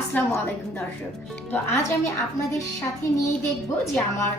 আসসালামু আলাইকুম দর্শক। তো আজ আমি আপনাদের সাথে নিয়ে দেখব যে আমার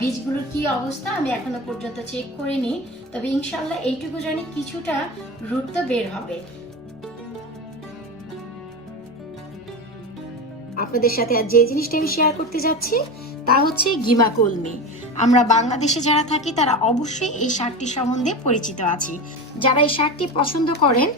বীজগুলোর কি অবস্থা। আমি এখনো পর্যন্ত চেক করিনি, তবে ইনশাআল্লাহ এইটুকু জানি কিছুটা রুট তো বের হবে। আপনাদের সাথে আজ যে জিনিসটা আমি শেয়ার করতে যাচ্ছি তা হচ্ছে গিমা কলমি। আমরা বাংলাদেশে যারা থাকি তারা অবশ্যই এই শাকটি সম্বন্ধে পরিচিত আছি। যারা এই শাকটি পছন্দ করেন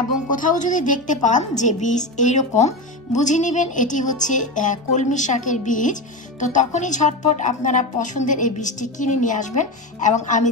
এবং কোথাও যদি দেখতে পান যে বীজ এইরকম, বুঝে নেবেন এটি হচ্ছে কলমি শাকের বীজ। তো তখনই ঝটপট আপনারা পছন্দের এই বীজটি কিনে নিয়ে আসবেন এবং আমি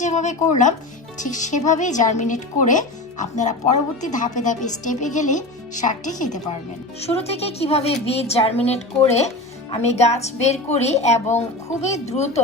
যেভাবে করলাম ঠিক সেভাবেই জার্মিনেট করে আপনারা পরবর্তী ধাপে স্টেপে গেলেই শাকটি খেতে পারবেন। শুরু থেকে কিভাবে বীজ জার্মিনেট করে আমি গাছ বের করি এবং খুবই দ্রুত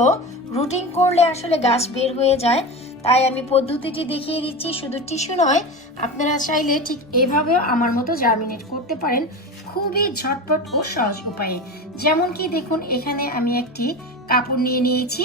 রুটিং করলে আসলে গাছ বের হয়ে যায়, তাই আমি পদ্ধতিটি দেখিয়ে দিচ্ছি। শুধু টিস্যু নয়, আপনারা চাইলে ঠিক এভাবেও আমার মতো জার্মিনেট করতে পারেন খুবই ঝটপট ও সহজ উপায়ে। যেমন কি দেখুন, এখানে আমি একটি কাপড় নিয়ে নিয়েছি,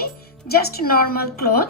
জাস্ট নর্মাল ক্লথ।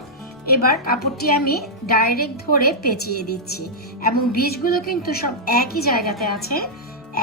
এবার কাপড়টি আমি ডাইরেক্ট ধরে পেঁচিয়ে দিচ্ছি এবং বীজগুলো কিন্তু সব একই জায়গাতে আছে,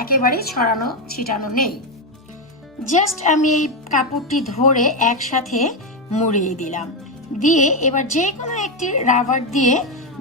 একেবারেই ছড়ানো ছিটানো নেই। জাস্ট আমি এই কাপড়টি ধরে একসাথে মুড়িয়ে দিলাম, দিয়ে এবার যে কোনো একটি রাবার দিয়ে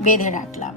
বেঁধে রাখলাম।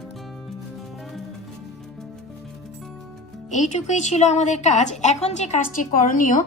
এইটুকুই ছিল আমাদের কাজ। এখন যে কাজটি করণীয়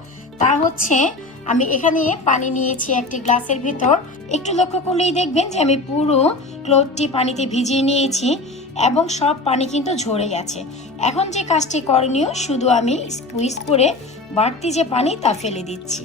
তা হচ্ছে, আমি এখানে পানি নিয়েছি একটি গ্লাসের ভিতর। একটু লক্ষ্য করলেই দেখবেন যে আমি পুরো ক্লথটি পানিতে ভিজিয়ে নিয়েছি এবং সব পানি কিন্তু ঝরে গেছে। এখন যে কাজটি করণীয়, শুধু আমি স্কুইজ করে বাড়তি যে পানি তা ফেলে দিচ্ছি।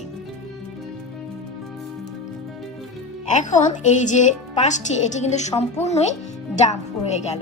এখন এই যে পাশটি, এটি কিন্তু সম্পূর্ণই ডাম্প হয়ে গেল।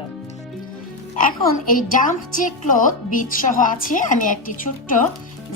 এখন এই ডাম্প যে ক্লথ বীজ সহ আছে, আমি একটি ছোট্ট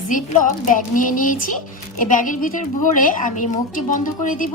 জিপলক ব্যাগ নিয়ে নিয়েছি। এই ব্যাগের ভিতর ভরে আমি মুখটি বন্ধ করে দিব।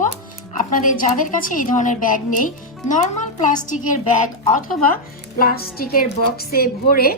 আপনাদের যাদের কাছে এই ধরনের ব্যাগ নেই, নর্মাল প্লাস্টিকের ব্যাগ অথবা প্লাস্টিকের বক্সে ভরে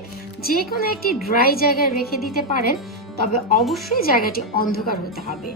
যে কোনো একটি ড্রাই জায়গায় রেখে দিতে পারেন, তবে অবশ্যই জায়গাটি অন্ধকার হতে হবে।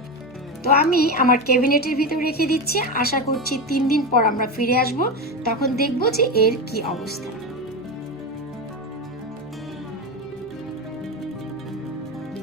তো আমি আমার ক্যাবিনেটের ভিতর রেখে দিচ্ছি। আশা করছি 3 দিন পর আমরা ফিরে আসব, তখন দেখব যে এর কি অবস্থা।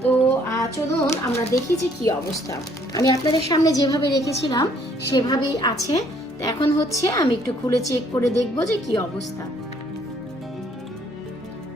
তো চলুন আমরা দেখি যে কি অবস্থা। আমি আপনাদের সামনে যেভাবে রেখেছিলাম সেভাবেই আছে। তো এখন হচ্ছে আমি একটু খুলে চেক করে দেখব যে কি অবস্থা।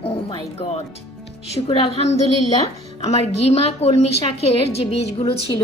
ও মাই গড, শুকর আলহামদুলিল্লাহ, আমার গিমা কলমি শাকের যে বীজগুলো ছিল,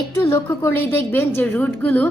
একটু লক্ষ্য করলেই দেখবেন যে রুটগুলো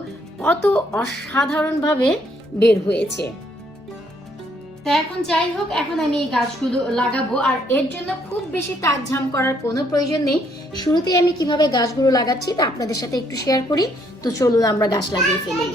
কত অসাধারণভাবে বের হয়েছে। তো এখন যাই হোক, এখন আমি এই গাছগুলো লাগাবো, আর এর জন্য খুব বেশি তাড়ঝাম করার কোনো প্রয়োজন নেই। শুরুতেই আমি কিভাবে গাছগুলো লাগাচ্ছি তা আপনাদের সাথে একটু শেয়ার করি। তো চলুন আমরা গাছ লাগিয়ে ফেলি।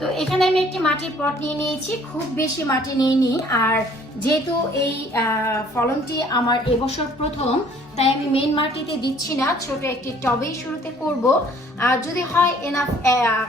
তো এখানে আমি একটি মাটির পট নিয়ে নিয়েছি, খুব বেশি মাটি নিইনি। আর যেহেতু এই ফলনটি আমার এবছর প্রথম, তাই আমি মেইন মাটিতে দিচ্ছি না, ছোট একটি টবেই শুরুতে করব। আর যদি হয় এনাফ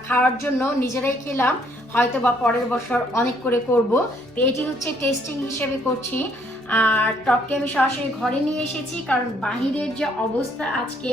খাওয়ার জন্য নিজেরাই খেলাম, হয়তো বা পরের বছর অনেক করে করব। তো এটি হচ্ছে টেস্টিং হিসেবে করছি। আর টবকে আমি সরাসরি ঘরে নিয়ে এসেছি, কারণ বাহিরের যে অবস্থা আজকে,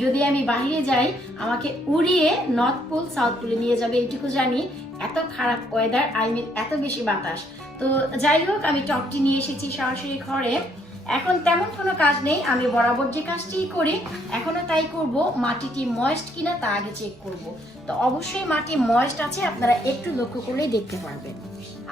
যদি আমি বাইরে যাই আমাকে উড়িয়ে নর্থ পোল সাউথ পোলে নিয়ে যাবে, এইটুকু জানি। এত খারাপ ওয়েদার, এত বেশি বাতাস। তো যাই হোক, আমি টবটি নিয়ে এসেছি সরাসরি ঘরে। এখন তেমন কোনো কাজ নেই, আমি বরাবর যে কাজটি করি এখনো তাই করব। মাটিটি ময়েস্ট কিনা তা আগে চেক করব। তো অবশ্যই মাটি ময়েস্ট আছে, আপনারা একটু লক্ষ্য করলেই দেখতে পারবেন।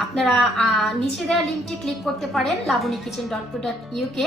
আপনারা নিচে দেওয়া লিঙ্কটি ক্লিক করতে পারেন, labonykitchen.co.uk।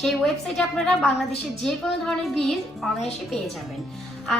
সেই ওয়েবসাইটে আপনারা বাংলাদেশের যে কোনো ধরনের বীজ অনায়াসে পেয়ে যাবেন।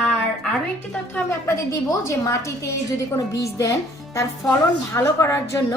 আর আরো একটি তথ্য আমি আপনাদের দিব, যে মাটিতে যদি কোনো বীজ দেন তার ফলন ভালো করার জন্য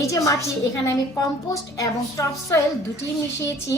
এই যে মাটি, এখানে আমি কম্পোস্ট এবং টপ সয়েল দুটি মিশিয়েছি।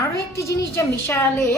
আরো একটি জিনিস যা মিশালে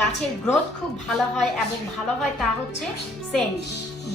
গাছের গ্রোথ খুব ভালো হয় এবং ভালো হয় তা হচ্ছে সেন্ড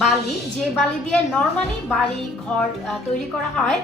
বালি, যে বালি দিয়ে নর্মালি বাড়ি ঘর তৈরি করা হয়।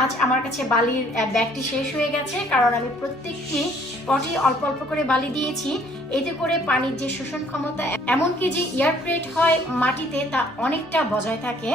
আজ আমার কাছে বালির ব্যাগটি শেষ হয়ে গেছে, কারণ আমি প্রত্যেকটি পটে অল্প অল্প করে বালি দিয়েছি। এতে করে পানির যে শোষণ ক্ষমতা, এমনকি যে এয়ার প্রেট হয় মাটিতে, তা অনেকটা বজায় থাকে।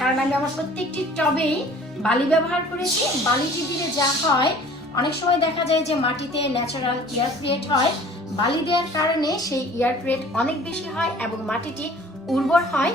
কারণ আমি আমার প্রত্যেকটি টবেই বালি ব্যবহার করেছি। বালিটি দিলে যা হয়, অনেক সময় দেখা যায় যে মাটিতে ন্যাচারাল এয়ার ক্রিয়েট হয়, বালি দেওয়ার কারণে সেই এয়ার ক্রিয়েট অনেক বেশি হয় এবং মাটিটি উর্বর হয়।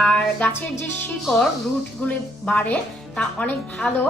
আর গাছের যে শিকড় রুটগুলো বাড়ে, তা অনেক ভালো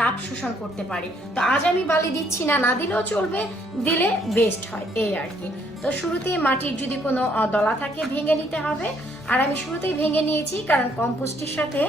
তাপ শোষণ করতে পারে। তো আজ আমি বালি দিচ্ছি না, না দিলেও চলবে, দিলে বেস্ট হয় এই আর কি। তো শুরুতেই মাটির যদি কোনো দলা থাকে ভেঙে নিতে হবে, আর আমি শুরুতেই ভেঙে নিয়েছি কারণ কম্পোস্টের সাথে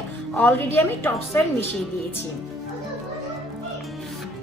অলরেডি আমি টপসয়েল মিশিয়ে দিয়েছি।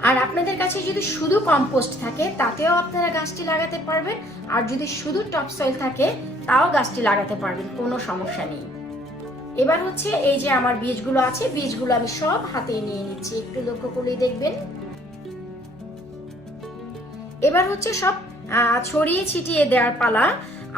আর আপনাদের কাছে যদি শুধু কম্পোস্ট থাকে তাতেও আপনারা গাছটি লাগাতে পারবেন, আর যদি শুধু টপসয়েল থাকে তাও গাছটি লাগাতে পারবেন, কোনো সমস্যা নেই। এবার হচ্ছে এই যে আমার বীজগুলো আছে, বীজগুলো আমি সব হাতে নিয়ে নিচ্ছি, একটু লক্ষ্য করলেই দেখবেন। এবার হচ্ছে সব ছড়িয়ে ছিটিয়ে দেওয়ার পালা।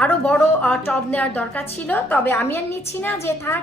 আরো বড় টব নেওয়ার দরকার ছিল, তবে আমি আর নিচ্ছি না, যে থাক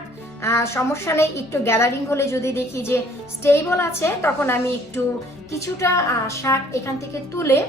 সমস্যা নেই। একটু গ্যাদারিং হলে যদি দেখি যে স্টেবল আছে, তখন আমি একটু কিছুটা শাক এখান থেকে তুলে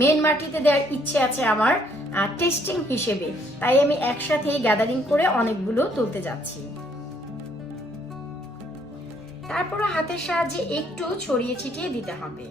মেন মাটিতে দেওয়ার ইচ্ছে আছে আমার টেস্টিং হিসেবে, তাই আমি একসাথে গ্যাদারিং করে অনেকগুলো তুলতে যাচ্ছি। তারপরে হাতের সাহায্যে একটু ছড়িয়ে ছিটিয়ে দিতে হবে।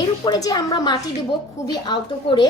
এর উপরে যে আমরা মাটি দেব খুবই আলতো করে,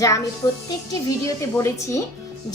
যা আমি প্রত্যেকটি ভিডিওতে বলেছি।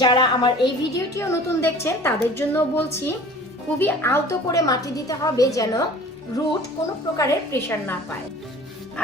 যারা আমার এই ভিডিওটিও নতুন দেখছেন তাদের জন্য বলছি, খুবই আলতো করে মাটি দিতে হবে যেন রুট কোনো প্রকারের প্রেসার না পায়।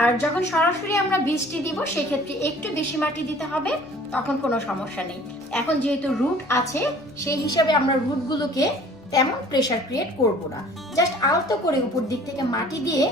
আর যখন সরাসরি আমরা বীজটি দিব সেক্ষেত্রে একটু বেশি মাটি দিতে হবে, তখন কোনো সমস্যা নেই। এখন যেহেতু রুট আছে সেই হিসাবে আমরা রুটগুলোকে তেমন প্রেসার ক্রিয়েট করব না, জাস্ট আলতো করে উপর দিক থেকে মাটি দিয়ে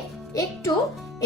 একটু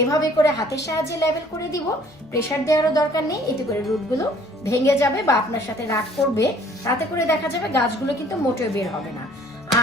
এভাবে করে হাতের সাহায্যে লেভেল করে দিব। প্রেসার দেওয়ারও দরকার নেই, এতে করে রুটগুলো ভেঙে যাবে বা আপনার সাথে রাগ করবে, তাতে করে দেখা যাবে গাছগুলো কিন্তু মোটেও বের হবে না।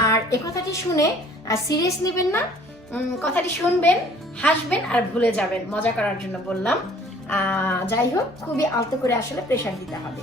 আর এ কথাটি শুনে সিরিয়াস নেবেন না, কথাটি শুনবেন, হাসবেন আর ভুলে যাবেন, মজা করার জন্য বললাম। যাই হোক, খুবই আলতো করে আসলে প্রেসার দিতে হবে।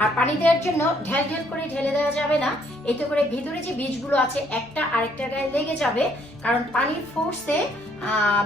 আর পানি দেওয়ার জন্য ঢেল ঢেল করে ঢেলে দেওয়া যাবে না, এতে করে ভিতরে যে বীজগুলো আছে একটা আরেকটা গায়ে লেগে যাবে, কারণ পানির ফোর্সে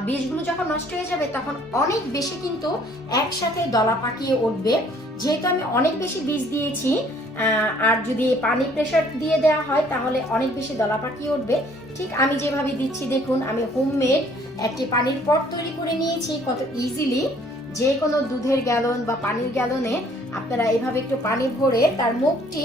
বীজগুলো যখন নষ্ট হয়ে যাবে তখন অনেক বেশি কিন্তু একসাথে দলা পাকিয়ে উঠবে। যেহেতু আমি অনেক বেশি বীজ দিয়েছি, আর যদি পানি প্রেসার দিয়ে দেওয়া হয় তাহলে অনেক বেশি দলা পাকিয়ে উঠবে। ঠিক আমি যেভাবে দিচ্ছি দেখুন, আমি হোমমেড একটি পানির পট তৈরি করে নিয়েছি কত ইজিলি। যে কোনো দুধের গ্যালন বা পানির গ্যালনে আপনারা এভাবে একটু পানি ভরে তার মুখটি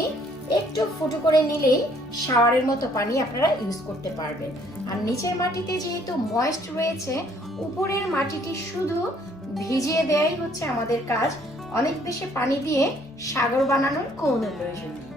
একটু ফুটো করে নিলেই শাওয়ারের মতো পানি আপনারা ইউজ করতে পারবেন। আর নিচের মাটিতে যেহেতু ময়েস্ট রয়েছে, উপরের মাটিটি শুধু ভিজিয়ে দেওয়াই হচ্ছে আমাদের কাজ। অনেক বেশি পানি দিয়ে সাগর বানানোর কোনো প্রয়োজন নেই।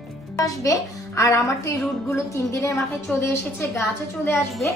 আসবে আর আমার তো এই রুটগুলো 3 দিনের মাথায় চলে এসেছে, গাছও চলে আসবে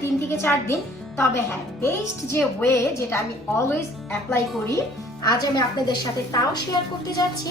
3 থেকে 4 দিন। তবে হ্যাঁ, বেস্ট যে ওয়ে যেটা আমি অলওয়েজ অ্যাপ্লাই করি, আজ আমি আপনাদের সাথে তাও শেয়ার করতে যাচ্ছি।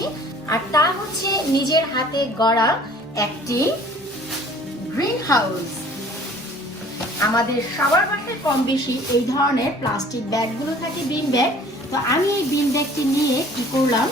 আর তা হচ্ছে নিজের হাতে গড়া একটি গ্রিন হাউস। আমাদের সবার বাসায় কম বেশি এই ধরনের প্লাস্টিক ব্যাগগুলো থাকে, বিন ব্যাগ। তো আমি এই বিন ব্যাগটি নিয়ে কি করলাম,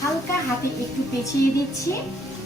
হালকা হাতে একটু পেঁচিয়ে দিচ্ছি।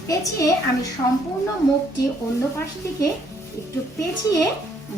পেঁচিয়ে আমি সম্পূর্ণ মুখটি অন্য পাশ থেকে একটু পেঁচিয়ে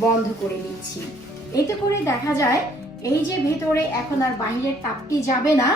বন্ধ করে দিচ্ছি। এতে করে দেখা যায় এই যে ভেতরে এখন আর বাহিরের তাপটি যাবে না।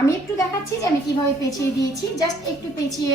আমি একটু দেখাচ্ছি যে আমি কিভাবে পেঁচিয়ে দিয়েছি, জাস্ট একটু পেঁচিয়ে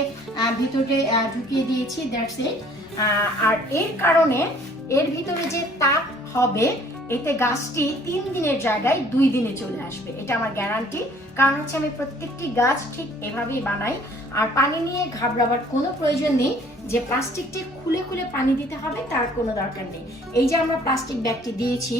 ভিতরে ঢুকিয়ে দিয়েছি, দ্যাটস ইট। আর এর কারণে এর ভিতরে যে তাপ হবে, এতে গাছটি 3 দিনের জায়গায় 2 দিনে চলে আসবে, এটা আমার গ্যারান্টি। কারণ হচ্ছে আমি প্রত্যেকটি গাছ ঠিক এভাবেই বানাই। আর পানি নিয়ে ঘাবড়াবার কোনো প্রয়োজন নেই, যে প্লাস্টিকটি খুলে খুলে পানি দিতে হবে তার কোনো দরকার নেই। এই যে আমরা প্লাস্টিক ব্যাগটি দিয়েছি,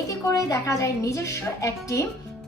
এতে করে দেখা যায় নিজস্ব একটি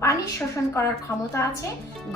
পানি শোষণ করার ক্ষমতা আছে।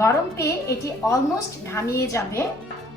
গরম পেয়ে এটি অলমোস্ট ঘামিয়ে যাবে,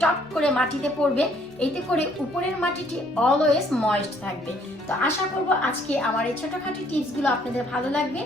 টপ করে মাটিতে পড়বে, এতে করে উপরের মাটিটি অলওয়েজ ময়েস্ট থাকবে। তো আশা করব আজকে আমার এই ছোটখাটো টিপসগুলো আপনাদের ভালো লাগবে।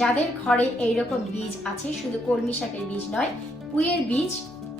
যাদের ঘরে এইরকম বীজ আছে, শুধু কলমি শাকের বীজ নয়, পুঁইয়ের বীজ,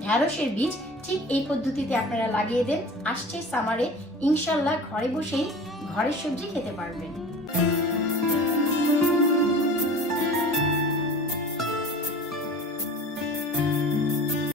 ঢেঁড়সের বীজ, ঠিক এই পদ্ধতিতে আপনারা লাগিয়ে দেন। আসছে সামারে ইনশাল্লাহ ঘরে বসেই ঘরের সবজি খেতে পারবেন।